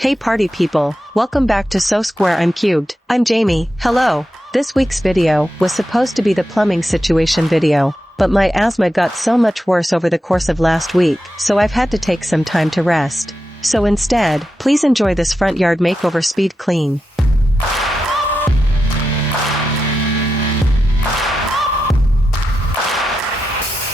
Hey party people, welcome back to So Square I'm Cubed. I'm Jamie, hello. This week's video was supposed to be the plumbing situation video, but my asthma got so much worse over the course of last week, so I've had to take some time to rest. So instead, please enjoy this front yard makeover speed clean.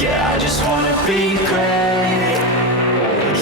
Yeah, I just wanna be great.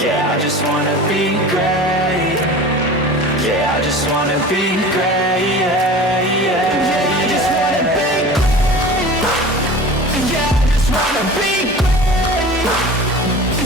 Yeah, I just wanna be great. Yeah, I just wanna be great. Yeah, yeah, I just wanna be great. Yeah, I just wanna be great.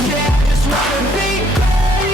Yeah, I just wanna be great.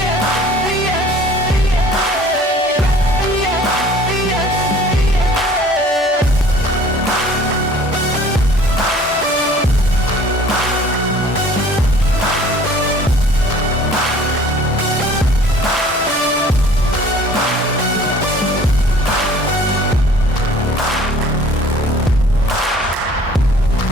Yeah,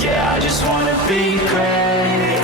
yeah, I just wanna be great.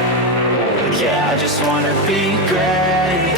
Yeah, I just wanna be great.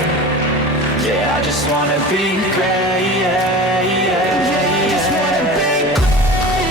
Yeah, I just wanna be great. Yeah, yeah, yeah, I just wanna be great.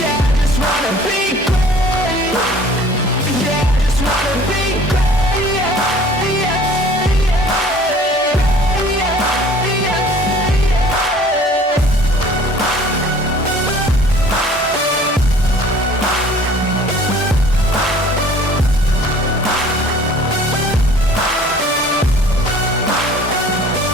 Yeah, I just wanna be great. Yeah, I just wanna be great. Yeah, yeah,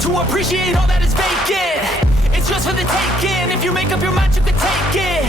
to appreciate all that is vacant. It's just for the taking. If you make up your mind, you can take it.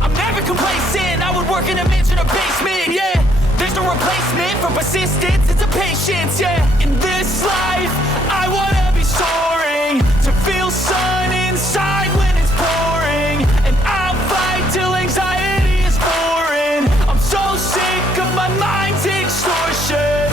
I'm never complacent. I would work in a mansion or basement, yeah. There's no replacement for persistence, it's a patience, yeah. In this life, I wanna be soaring, to feel sun inside when it's pouring. And I'll fight till anxiety is foreign. I'm so sick of my mind's extortion.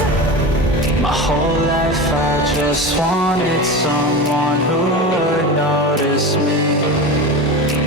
My whole life I just wanted someone who would notice me.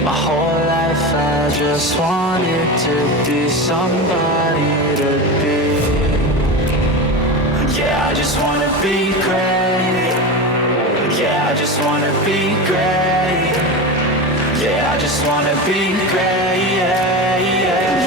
My whole life I just wanted to be somebody to be. Yeah, I just wanna be great. Yeah, I just wanna be great. Yeah, I just wanna be great. Yeah, yeah.